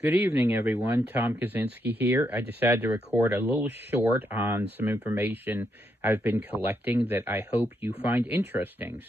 Good evening, everyone. Tom Kaczynski here. I decided to record a little short on some information I've been collecting that I hope you find interesting.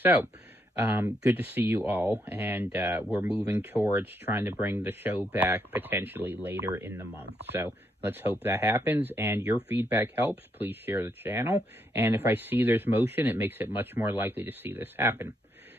Good to see you all, and we're moving towards trying to bring the show back potentially later in the month. So, let's hope that happens, and your feedback helps. Please share the channel, and if I see there's motion, it makes it much more likely to see this happen.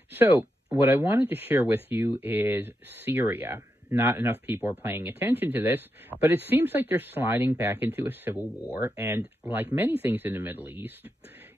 So, what I wanted to share with you is Syria. Not enough people are paying attention to this, but it seems like they're sliding back into a civil war. And like many things in the Middle East,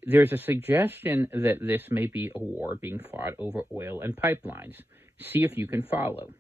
there's a suggestion that this may be a war being fought over oil and pipelines. See if you can follow.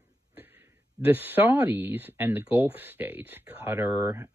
The Saudis and the Gulf states, Qatar,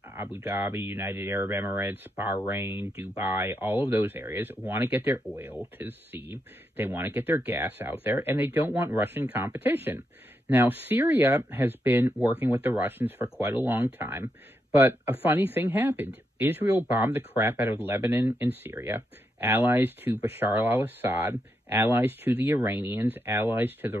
Abu Dhabi, United Arab Emirates, Bahrain, Dubai, all of those areas want to get their oil to the sea. They want to get their gas out there, and they don't want Russian competition. Now, Syria has been working with the Russians for quite a long time, but a funny thing happened. Israel bombed the crap out of Lebanon and Syria, allies to Bashar al-Assad, allies to the Iranians, allies to the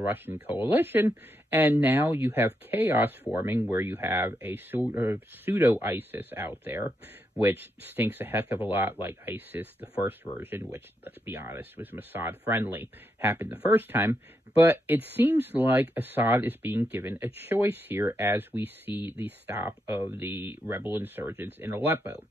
Russian coalition, and now you have chaos forming where you have a sort of pseudo-ISIS out there, which stinks a heck of a lot like ISIS, the first version, which, let's be honest, was Mossad-friendly, happened the first time. But it seems like Assad is being given a choice here as we see the stop of the rebel insurgents in Aleppo.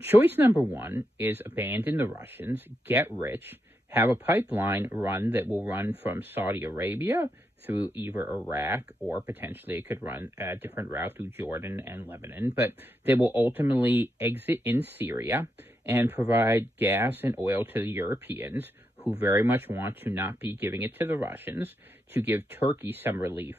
Choice number one is abandon the Russians, get rich, have a pipeline run that will run from Saudi Arabia through either Iraq, or potentially it could run a different route through Jordan and Lebanon, but they will ultimately exit in Syria and provide gas and oil to the Europeans, who very much want to not be giving it to the Russians, to give Turkey some relief,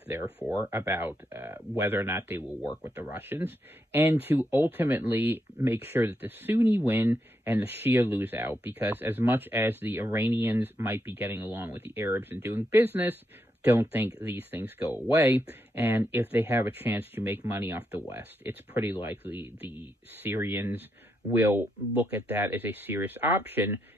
therefore, about whether or not they will work with the Russians, and to ultimately make sure that the Sunni win and the Shia lose out, because as much as the Iranians might be getting along with the Arabs and doing business, don't think these things go away, and if they have a chance to make money off the West, it's pretty likely the Syrians will look at that as a serious option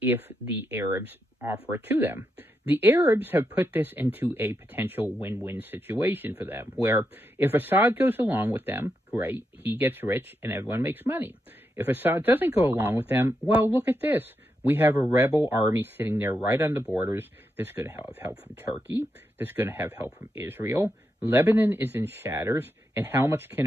if the Arabs offer it to them. The Arabs have put this into a potential win-win situation for them, where if Assad goes along with them, great, he gets rich and everyone makes money. If Assad doesn't go along with them, well, look at this. We have a rebel army sitting there right on the borders that's going to have help from Turkey, that's going to have help from Israel. Lebanon is in shatters, and how much can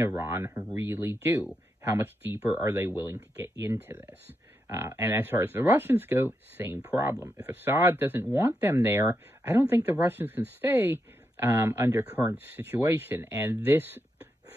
Iran really do? How much deeper are they willing to get into this? And as far as the Russians go, same problem. If Assad doesn't want them there, I don't think the Russians can stay under current situation. And this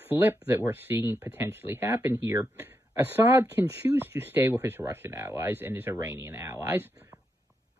flip that we're seeing potentially happen here, Assad can choose to stay with his Russian allies and his Iranian allies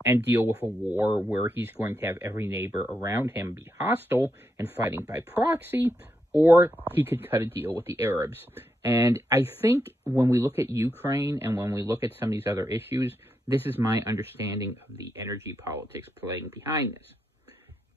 and deal with a war where he's going to have every neighbor around him be hostile and fighting by proxy, or he could cut a deal with the Arabs. And I think when we look at Ukraine and when we look at some of these other issues, this is my understanding of the energy politics playing behind this.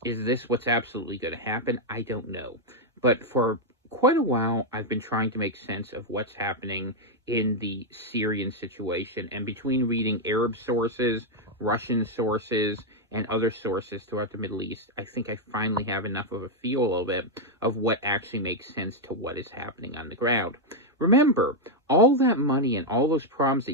Is this what's absolutely going to happen? I don't know. But for quite a while, I've been trying to make sense of what's happening in the Syrian situation. And between reading Arab sources, Russian sources, and other sources throughout the Middle East, I think I finally have enough of a feel of it, of what actually makes sense to what is happening on the ground. Remember, all that money and all those problems that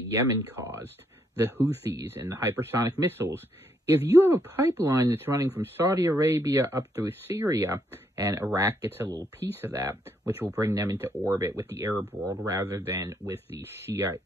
Yemen caused, the Houthis and the hypersonic missiles, if you have a pipeline that's running from Saudi Arabia up through Syria, and Iraq gets a little piece of that, which will bring them into orbit with the Arab world rather than with the Shia,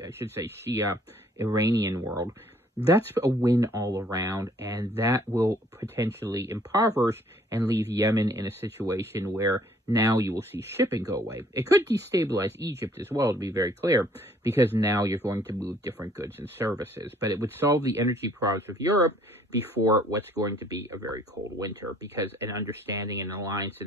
Shia Iranian world, that's a win all around, and that will potentially impoverish and leave Yemen in a situation where now you will see shipping go away. It could destabilize Egypt as well, to be very clear, because now you're going to move different goods and services. But it would solve the energy problems of Europe before what's going to be a very cold winter, because an understanding and alliance in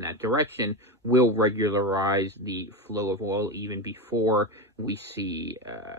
that direction will regularize the flow of oil even before we see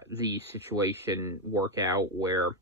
the situation work out where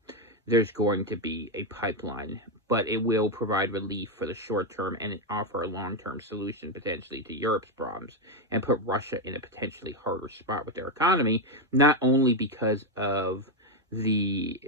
there's going to be a pipeline, but it will provide relief for the short term and offer a long-term solution potentially to Europe's problems and put Russia in a potentially harder spot with their economy, not only because of the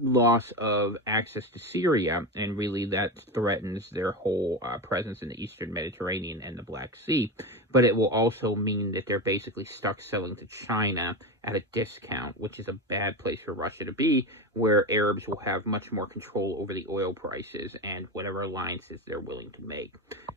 loss of access to Syria, and really that threatens their whole presence in the Eastern Mediterranean and the Black Sea. But it will also mean that they're basically stuck selling to China at a discount, which is a bad place for Russia to be, where Arabs will have much more control over the oil prices and whatever alliances they're willing to make.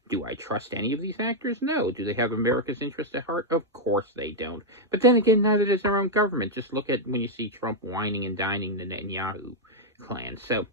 Do I trust any of these actors? No. Do they have America's interest at heart? Of course they don't. But then again, neither does their own government. Just look at when you see Trump whining and dining the Netanyahu clan. So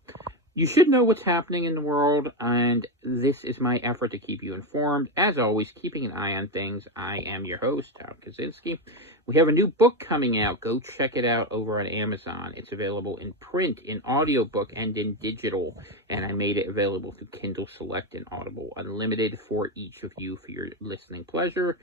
you should know what's happening in the world, and this is my effort to keep you informed. As always, keeping an eye on things. I am your host, Tom Kaczynski. We have a new book coming out. Go check it out over on Amazon. It's available in print, in audiobook, and in digital. And I made it available through Kindle Select and Audible Unlimited for each of you for your listening pleasure.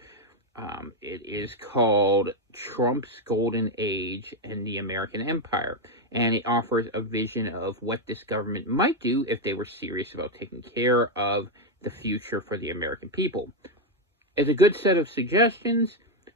It is called Trump's Golden Age and the American Empire, and it offers a vision of what this government might do if they were serious about taking care of the future for the American people. It's a good set of suggestions.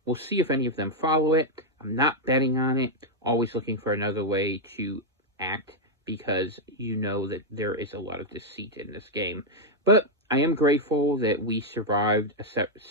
We'll see if any of them follow it. I'm not betting on it. Always looking for another way to act, because you know that there is a lot of deceit in this game. But I am grateful that we survived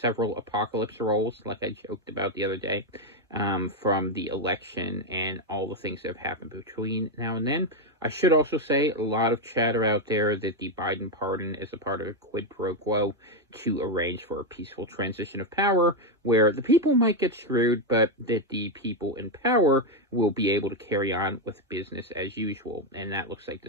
several apocalypse rolls, like I joked about the other day, from the election and all the things that have happened between now and then. I should also say a lot of chatter out there that the Biden pardon is a part of a quid pro quo to arrange for a peaceful transition of power, where the people might get screwed, but that the people in power will be able to carry on with business as usual. And that looks like the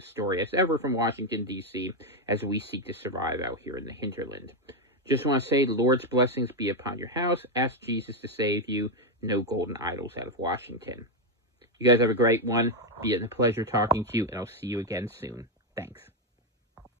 story as ever from Washington, D.C., as we seek to survive out here in the hinterland. Just want to say, the Lord's blessings be upon your house. Ask Jesus to save you. No golden idols out of Washington. You guys have a great one. Be a pleasure talking to you, and I'll see you again soon. Thanks.